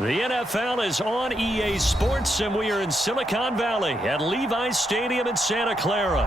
The NFL is on EA Sports, and we are in Silicon Valley at Levi's Stadium in Santa Clara.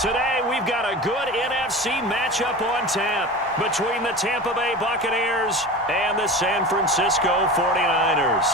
Today, we've got a good NFC matchup on tap between the Tampa Bay Buccaneers and the San Francisco 49ers.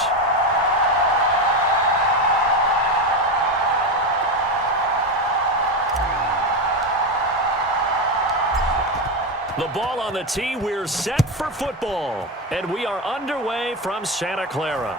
The ball on the tee, we're set for football. And we are underway from Santa Clara.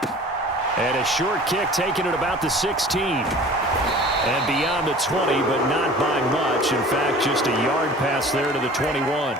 And a short kick taken at about the 16. And beyond the 20, but not by much. In fact, just a yard pass there to the 21.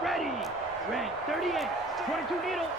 Ready. Red 38, 22 needle.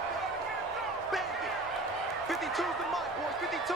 52's the mark, boys. 52.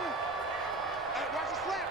Hey, watch the slant.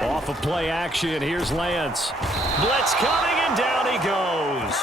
Ready. Off of play action, here's Lance. Blitz coming, and down he goes.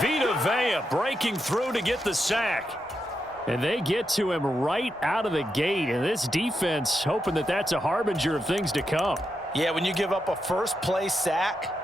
Vita Vea breaking through to get the sack. And they get to him right out of the gate. And this defense hoping that that's a harbinger of things to come. Yeah, when you give up a first-play sack,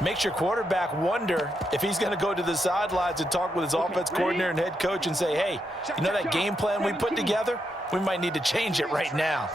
makes your quarterback wonder if he's going to go to the sidelines and talk with his offense coordinator and head coach and say, hey, you know that game plan we put together? We might need to change it right now.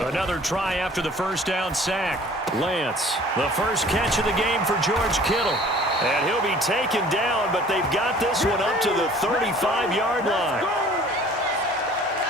Another try after the first down sack. Lance, the first catch of the game for George Kittle. And he'll be taken down, but they've got this one up to the 35-yard line.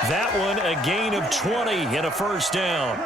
That one a gain of 20 and a first down.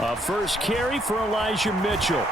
A first carry for Elijah Mitchell.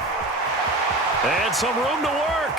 And some room to work.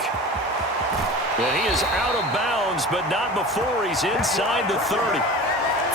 And he is out of bounds, but not before he's inside the 30.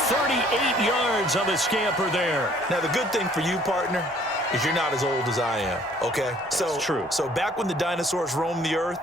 38 yards on the scamper there. Now, the good thing for you, partner, is you're not as old as I am, okay? That's true. So back when the dinosaurs roamed the earth,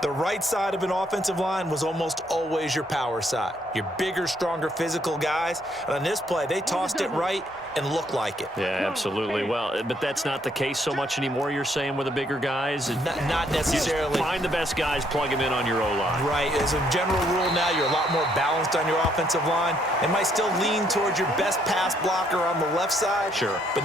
the right side of an offensive line was almost always your power side. Your bigger, stronger, physical guys. And on this play, they tossed it right and looked like it. Yeah, absolutely. Well, but that's not the case so much anymore, you're saying, with the bigger guys? Not necessarily. Find the best guys, plug them in on your O-line. Right. As a general rule now, you're a lot more balanced on your offensive line. It might still lean towards your best pass blocker on the left side. Sure. But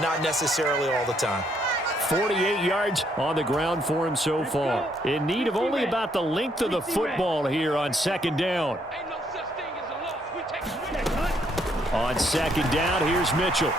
not necessarily all the time. 48 yards on the ground for him so far. In need of only about the length of the football here on second down. On second down, here's Mitchell.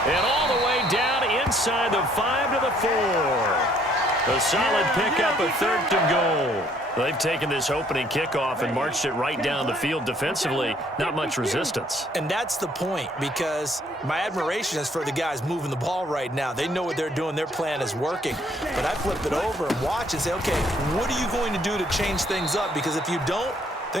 And all the way down inside the 5 to the 4. A solid pickup, a 3rd and goal. They've taken this opening kickoff and marched it right down the field defensively. Not much resistance. And that's the point, because my admiration is for the guys moving the ball right now. They know what they're doing. Their plan is working. But I flip it over and watch and say, okay, what are you going to do to change things up? Because if you don't, they're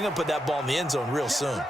going to put that ball in the end zone real soon.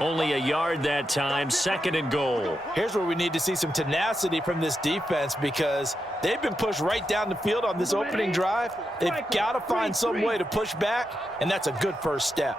Only a yard that time, 2nd and goal. Here's where we need to see some tenacity from this defense, because they've been pushed right down the field on this opening drive. They've got to find some way to push back, and that's a good first step.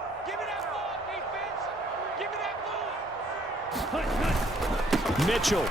Mitchell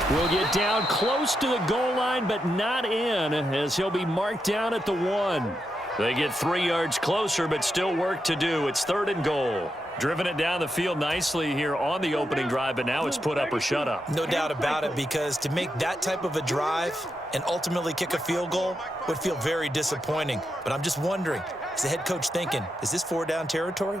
will get down close to the goal line, but not in, as he'll be marked down at the 1. They get 3 yards closer, but still work to do. It's 3rd and goal. Driven it down the field nicely here on the opening drive, but now it's put up or shut up. No doubt about it, because to make that type of a drive and ultimately kick a field goal would feel very disappointing. But I'm just wondering, is the head coach thinking, is this 4-down territory?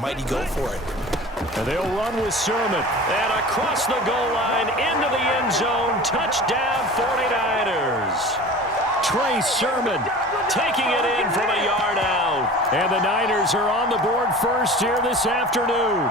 Might he go for it? And they'll run with Sermon. And across the goal line, into the end zone, touchdown 49ers. Trey Sermon taking it in from a yard out. And the Niners are on the board first here this afternoon.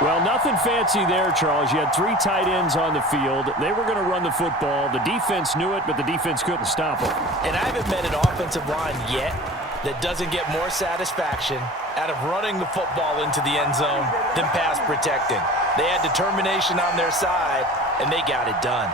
Well, nothing fancy there, Charles. You had 3 tight ends on the field. They were going to run the football. The defense knew it, but the defense couldn't stop them. And I haven't met an offensive line yet that doesn't get more satisfaction out of running the football into the end zone than pass protecting. They had determination on their side, and they got it done.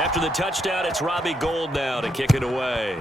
After the touchdown, it's Robbie Gould now to kick it away.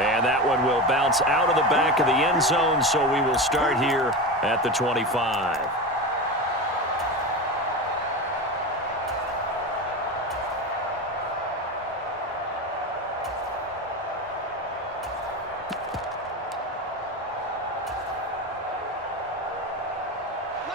And that one will bounce out of the back of the end zone, so we will start here at the 25.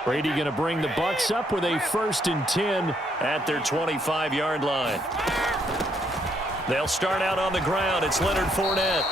Brady going to bring the Bucs up with a 1st and 10 at their 25-yard line. They'll start out on the ground. It's Leonard Fournette.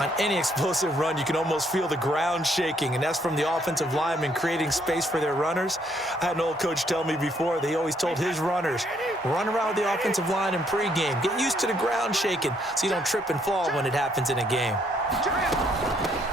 On any explosive run, you can almost feel the ground shaking, and that's from the offensive linemen creating space for their runners. I had an old coach tell me before, they always told his runners, run around the offensive line in pregame. Get used to the ground shaking so you don't trip and fall when it happens in a game.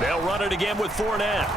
They'll run it again with Fournette.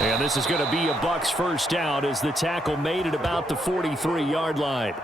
And this is going to be a Bucs 1st down as the tackle made at about the 43-yard line.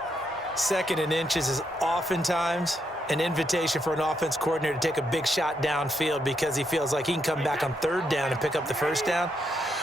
2nd and inches is oftentimes an invitation for an offense coordinator to take a big shot downfield because he feels like he can come back on 3rd down and pick up the 1st down.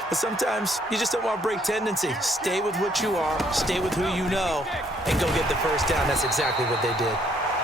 But sometimes you just don't want to break tendency. Stay with what you are, stay with who you know, and go get the 1st down. That's exactly what they did.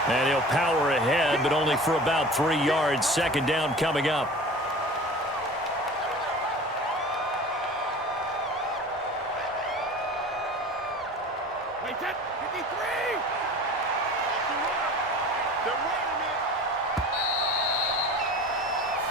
And he'll power ahead, but only for about 3 yards. 2nd down coming up.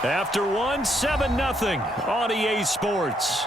After one, 7-0 on EA Sports.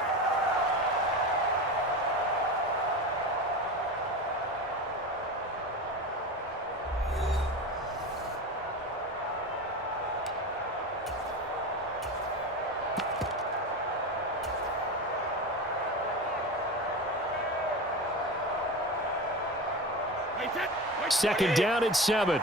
Second down at 7.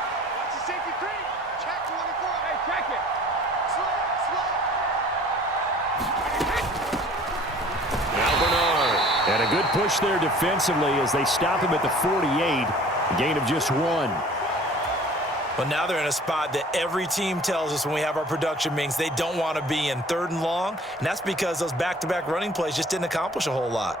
And a good push there defensively as they stop him at the 48. A gain of just 1. Well, now they're in a spot that every team tells us when we have our production meetings they don't want to be in, 3rd and long. And that's because those back-to-back running plays just didn't accomplish a whole lot.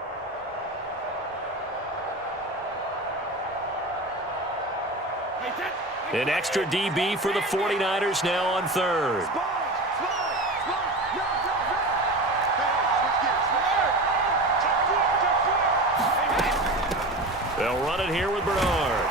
An extra DB for the 49ers now on 3rd. They'll run it here with Bernard.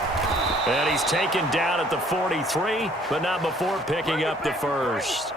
And he's taken down at the 43, but not before picking up the 1st.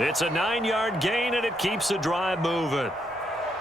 It's a 9-yard gain, and it keeps the drive moving.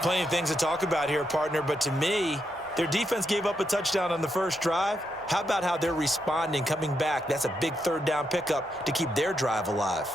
Plenty of things to talk about here, partner, but to me, their defense gave up a touchdown on the 1st drive. How about how they're responding, coming back? That's a big 3rd down pickup to keep their drive alive.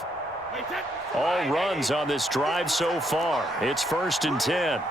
All runs on this drive so far. It's 1st and 10.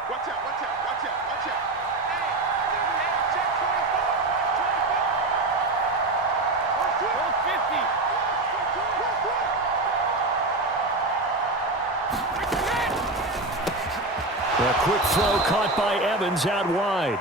A quick throw caught by Evans out wide.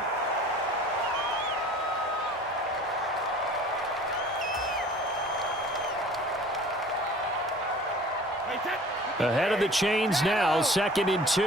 Ahead of the chains now, 2nd and 2.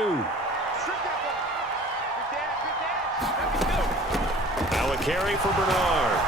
Now a carry for Bernard.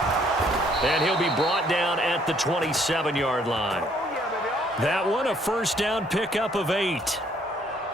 And he'll be brought down at the 27-yard line. That one a 1st down pickup of 8.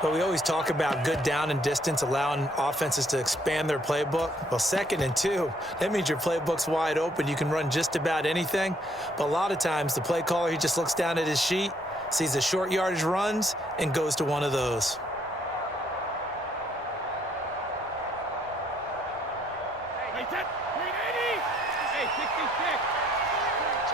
But we always talk about good down and distance, allowing offenses to expand their playbook. Well, 2nd and 2, that means your playbook's wide open. You can run just about anything. But a lot of times, the play caller, he just looks down at his sheet, sees the short yardage runs, and goes to one of those.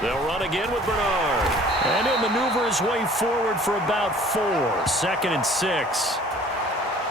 They'll run again with Bernard. And he'll maneuver his way forward for about 4. 2nd and 6.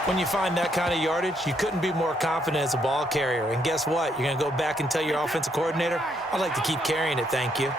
When you find that kind of yardage, you couldn't be more confident as a ball carrier. And guess what? You're going to go back and tell your offensive coordinator, I'd like to keep carrying it, thank you.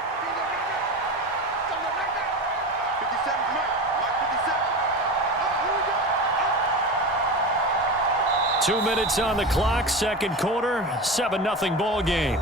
Two minutes on the clock, 2nd quarter, 7-0 ball game.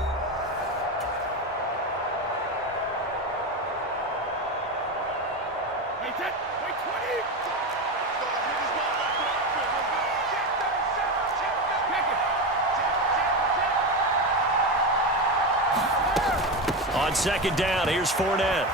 second down. Here's Fournette.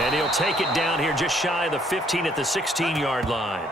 And he'll take it down here just shy of the 15 at the 16-yard line.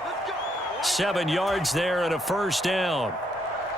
7 yards there and a first down.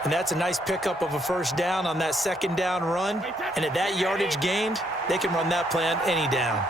And that's a nice pickup of a first down on that second down run. And at that yardage gained, they can run that play on any down.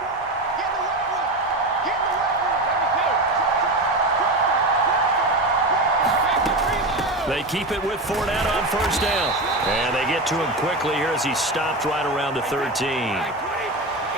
They keep it with Fournette on first down. And they get to him quickly here as he stopped right around the 13.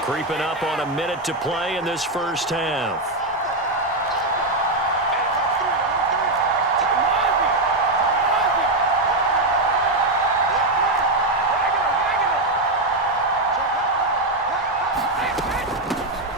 Creeping up on a minute to play in this first half.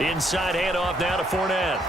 Inside handoff now to Fournette.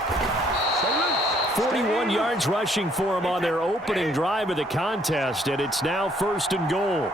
41 yards rushing for him on their opening drive of the contest, and it's now first and goal.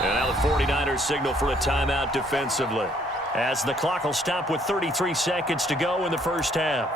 And now the 49ers signal for a timeout defensively, as the clock will stop with 33 seconds to go in the first half.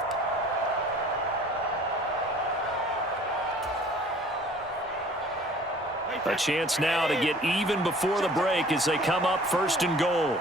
A chance now to get even before the break as they come up first and goal.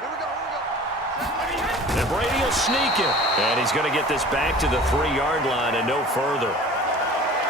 And Brady will sneak it. And he's going to get this back to the 3-yard line and no further.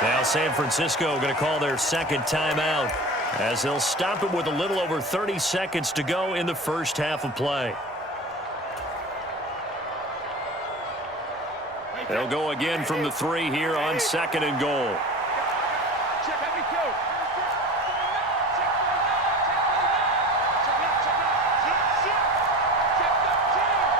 Now San Francisco going to call their second timeout as they'll stop it with a little over 30 seconds to go in the first half of play. They'll go again from the 3 here on second and goal.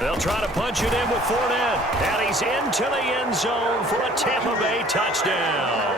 They'll try to punch it in with Fournette. And he's into the end zone for a Tampa Bay touchdown.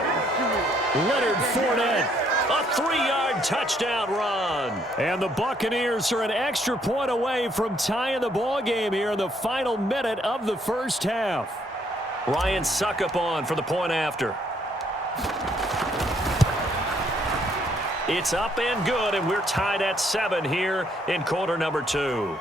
Leonard Fournette, a 3-yard touchdown run. And the Buccaneers are an extra point away from tying the ball game here in the final minute of the first half. Ryan Suckup on for the point after. It's up and good, and we're tied at 7 here in quarter number 2.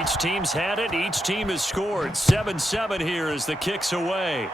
Each team's had it. Each team has scored. 7-7 here as the kick's away.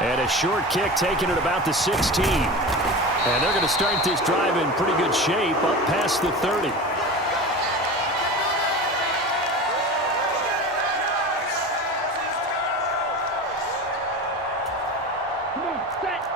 And a short kick taken at about the 16. And they're going to start this drive in pretty good shape up past the 30.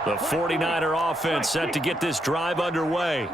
The 49er offense set to get this drive underway.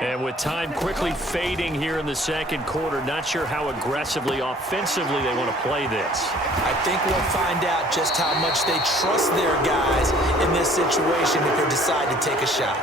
And with time quickly fading here in the second quarter, not sure how aggressively, offensively they want to play this. I think we'll find out just how much they trust their guys in this situation if they decide to take a shot.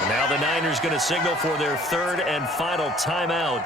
And now the Niners going to signal for their third and final timeout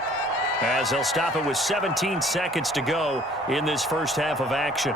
as they'll stop it with 17 seconds to go in this first half of action.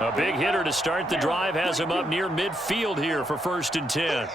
A big hitter to start the drive has him up near midfield here for 1st and 10.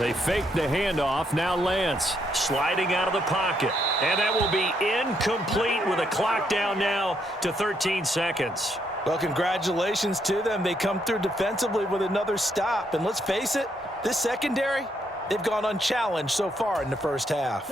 They fake the handoff. Now Lance sliding out of the pocket. And that will be incomplete with a clock down now to 13 seconds. Well, congratulations to them. They come through defensively with another stop. And let's face it, this secondary, they've gone unchallenged so far in the first half.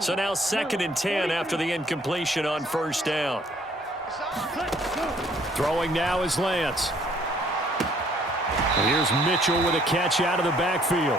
So now 2nd and 10 after the incompletion on first down. Throwing now is Lance. And here's Mitchell with a catch out of the backfield.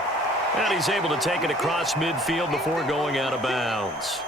And he's able to take it across midfield before going out of bounds.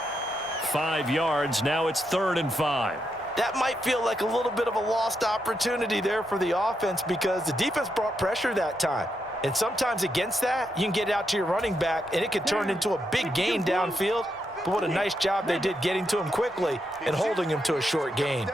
5 yards. Now it's 3rd and 5. That might feel like a little bit of a lost opportunity there for the offense because the defense brought pressure that time. And sometimes against that, you can get out to your running back, and it could turn into a big gain downfield. But what a nice job they did getting to him quickly and holding him to a short gain.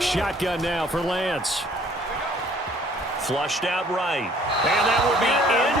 Shotgun now for Lance. Flushed out right. And that would be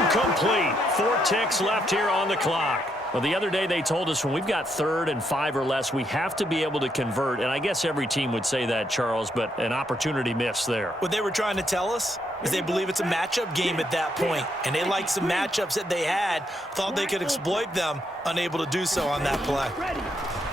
incomplete. 4 ticks left here on the clock. Well, the other day they told us when we've got 3rd and 5 or less, we have to be able to convert. And I guess every team would say that, Charles, but an opportunity missed there. What they were trying to tell us is they believe it's a matchup game at that point. And they liked some matchups that they had, thought they could exploit them, unable to do so on that play.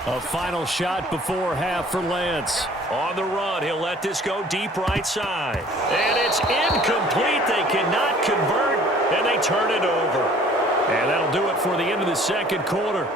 A final shot before half for Lance. On the run, he'll let this go deep right side. And it's incomplete. They cannot convert, and they turn it over. And that'll do it for the end of the second quarter.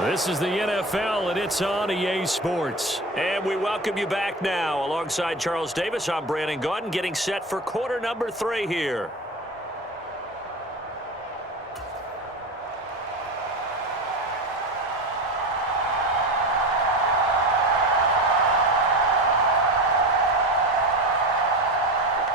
This is the NFL, and it's on EA Sports. And we welcome you back now. Alongside Charles Davis, I'm Brandon Gaudin, getting set for quarter number 3 here.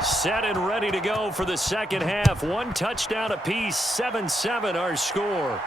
Set and ready to go for the second half. 1 touchdown apiece, 7-7 our score.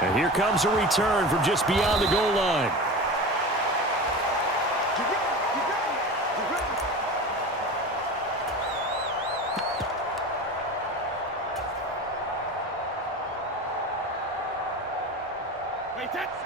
And here comes a return from just beyond the goal line.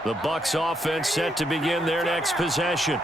The Bucs offense set to begin their next possession.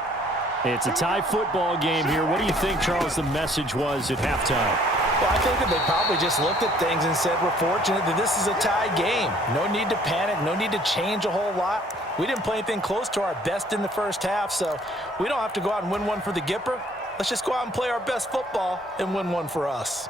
It's a tie football game here. What do you think, Charles, the message was at halftime? Well, I think that they probably just looked at things and said, we're fortunate that this is a tie game. No need to panic, no need to change a whole lot. We didn't play anything close to our best in the first half, so we don't have to go out and win one for the Gipper. Let's just go out and play our best football and win one for us.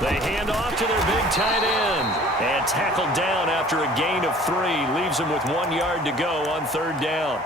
They hand off to their big tight end. And tackled down after a gain of 3. Leaves him with 1 yard to go on 3rd down.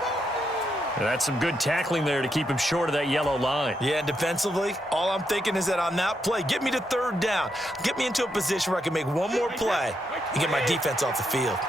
And that's some good tackling there to keep him short of that yellow line. Yeah, and defensively, all I'm thinking is that on that play, get me to 3rd down. Get me into a position where I can make one more play and get my defense off the field.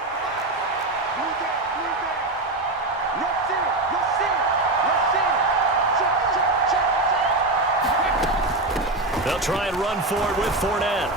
They'll try and run forward with Fournette.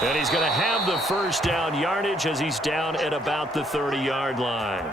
And he's going to have the first down yardage as he's down at about the 30-yard line.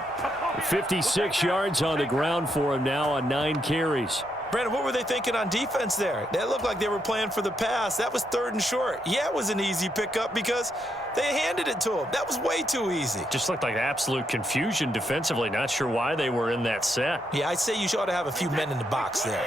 56 yards on the ground for him now on 9 carries. Brandon, what were they thinking on defense there? That looked like they were playing for the pass. That was 3rd and short. Yeah, it was an easy pickup because they handed it to him. That was way too easy. Just looked like absolute confusion defensively. Not sure why they were in that set. Yeah, I'd say you ought to have a few men in the box there.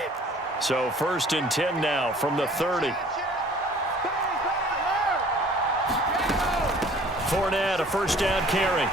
So 1st and 10 now from the 30. Fournette, a first down carry.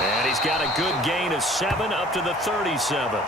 And he's got a good gain of 7 up to the 37.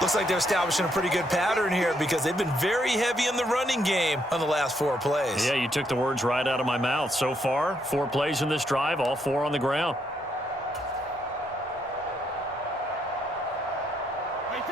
Looks like they're establishing a pretty good pattern here because they've been very heavy in the running game on the last 4 plays. Yeah, you took the words right out of my mouth. So far, 4 plays in this drive, all 4 on the ground.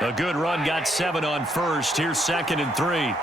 A good run, got 7 on 1st. Here's 2nd and 3.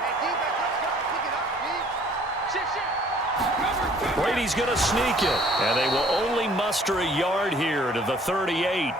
Brady's going to sneak it, and they will only muster a yard here to the 38.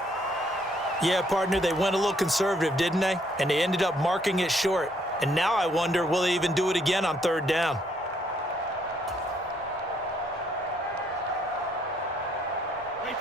Yeah, partner, they went a little conservative, didn't they? And they ended up marking it short. And now I wonder, will they even do it again on 3rd down?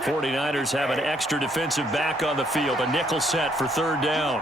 '49ers have an extra defensive back on the field. A nickel set for 3rd down.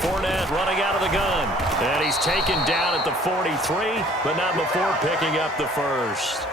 Fournette running out of the gun. And he's taken down at the 43, but not before picking up the first.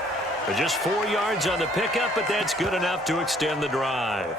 Just 4 yards on the pickup, but that's good enough to extend the drive.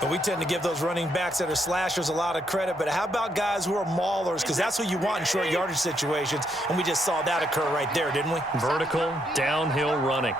And we tend to give those running backs that are slashers a lot of credit, but how about guys who are maulers? Because that's what you want in short yardage situations, and we just saw that occur right there, didn't we? Vertical, downhill running.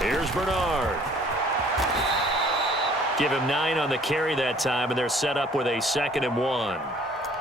Here's Bernard. Give him 9 on the carry that time, and they're set up with a 2nd and 1.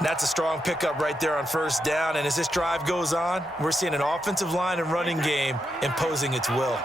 That's a strong pickup right there on 1st down, and as this drive goes on, we're seeing an offensive line and running game imposing its will.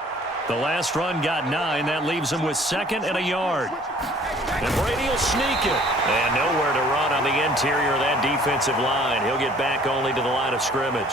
The last run got 9. That leaves him with 2nd and a yard. And Brady will sneak it. And nowhere to run on the interior of that defensive line. He'll get back only to the line of scrimmage.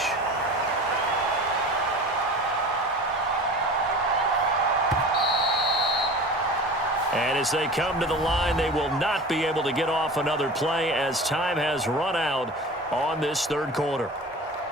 And as they come to the line, they will not be able to get off another play as time has run out on this 3rd quarter.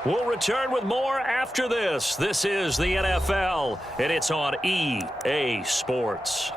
We'll return with more after this. This is the NFL, and it's on EA Sports.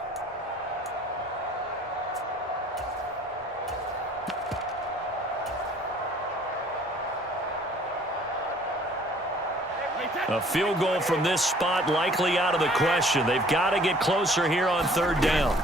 A field goal from this spot likely out of the question. They've got to get closer here on third down.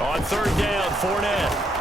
On third down, Fournette.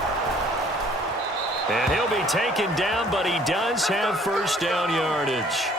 And he'll be taken down, but he does have first down yardage.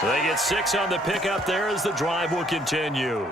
They get 6 on the pickup there as the drive will continue.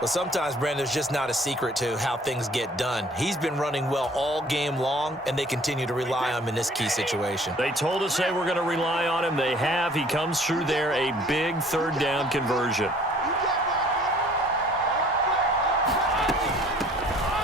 Well, sometimes, Brandon, there's just not a secret to how things get done. He's been running well all game long, and they continue to rely on him in this key situation. They told us they were going to rely on him. They have. He comes through there, a big third down conversion.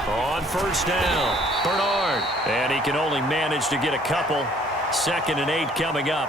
On first down, Bernard. And he can only manage to get a couple. 2nd and 8 coming up.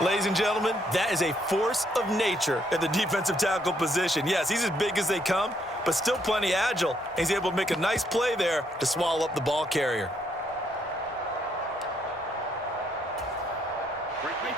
Ladies and gentlemen, that is a force of nature at the defensive tackle position. Yes, he's as big as they come, but still plenty agile. He's able to make a nice play there to swallow up the ball carrier.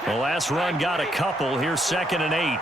The last run got a couple. Here's 2nd and 8.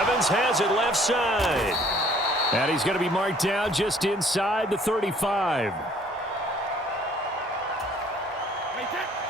Evans has it left side. And he's going to be marked down just inside the 35.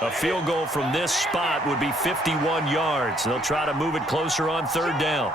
A field goal from this spot would be 51 yards. They'll try to move it closer on third down.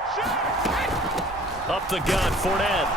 Up the gun, Fournette.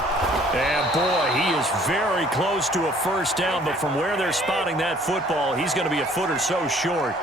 And boy, he is very close to a first down, but from where they're spotting that football, he's going to be a foot or so short.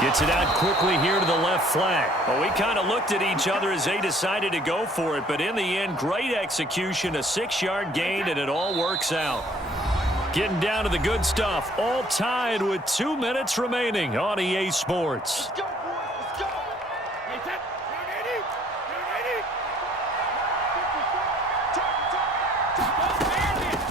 Gets it out quickly here to the left flank. Well, we kind of looked at each other as they decided to go for it, but in the end, great execution, a 6-yard gain, and it all works out. Getting down to the good stuff, all tied with 2 minutes remaining on EA Sports. Let's go, boys. Let's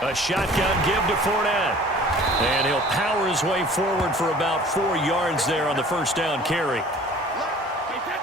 go. A shotgun give to Fournette. And he'll power his way forward for about 4 yards there on the first down carry.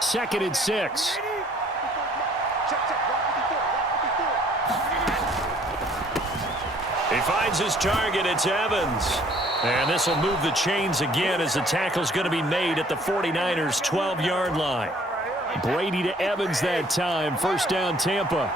2nd and 6. He finds his target. It's Evans. And this will move the chains again as the tackle's going to be made at the 49ers' 12-yard line. Brady to Evans that time. First down, Tampa.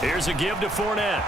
Here's a give to Fournette.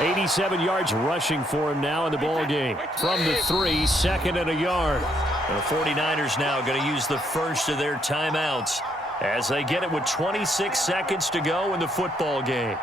87 yards rushing for him now in the ball game. From the 3, 2nd and a yard. And the 49ers now going to use the first of their timeouts as they get it with 26 seconds to go in the football game.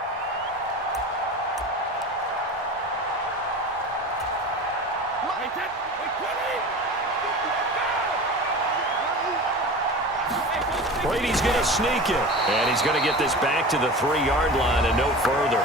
Brady's going to sneak it. And he's going to get this back to the 3-yard line and no further.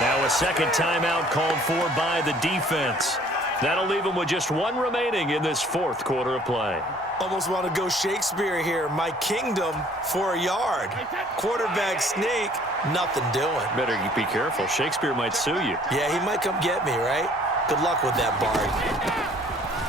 Now a second timeout called for by the defense. That'll leave him with just 1 remaining in this 4th quarter of play. Almost want to go Shakespeare here. My kingdom for a yard. Quarterback sneak, nothing doing. Better be careful. Shakespeare might sue you. Yeah, he might come get me, right? Good luck with that, Bard.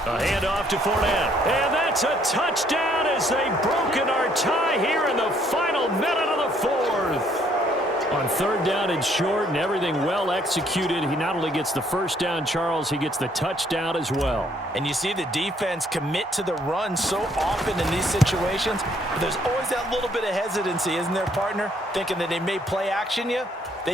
A handoff to Fournette. And that's a touchdown as they've broken our tie here in the final minute of the 4th. On third down and short and everything well executed, he not only gets the first down, Charles, he gets the touchdown as well. And you see the defense commit to the run so often in these situations. There's always that little bit of hesitancy, isn't there, partner? Thinking that they may play action you. They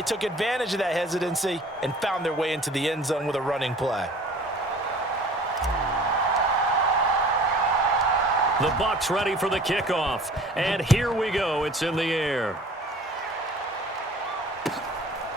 took advantage of that hesitancy and found their way into the end zone with a running play. The Bucs ready for the kickoff. And here we go. It's in the air.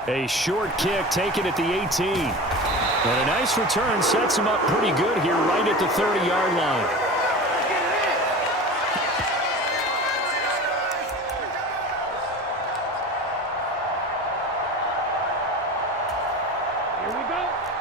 A short kick taken at the 18. And a nice return sets him up pretty good here right at the 30-yard line.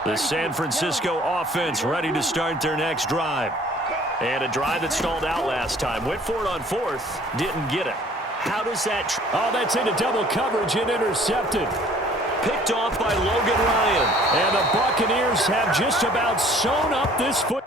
The San Francisco offense ready to start their next drive. And a drive that stalled out last time. Went for it on 4th. Didn't get it. How does that... Oh, that's into double coverage and intercepted. Picked off by Logan Ryan. And the Buccaneers have just about sewn up this foot.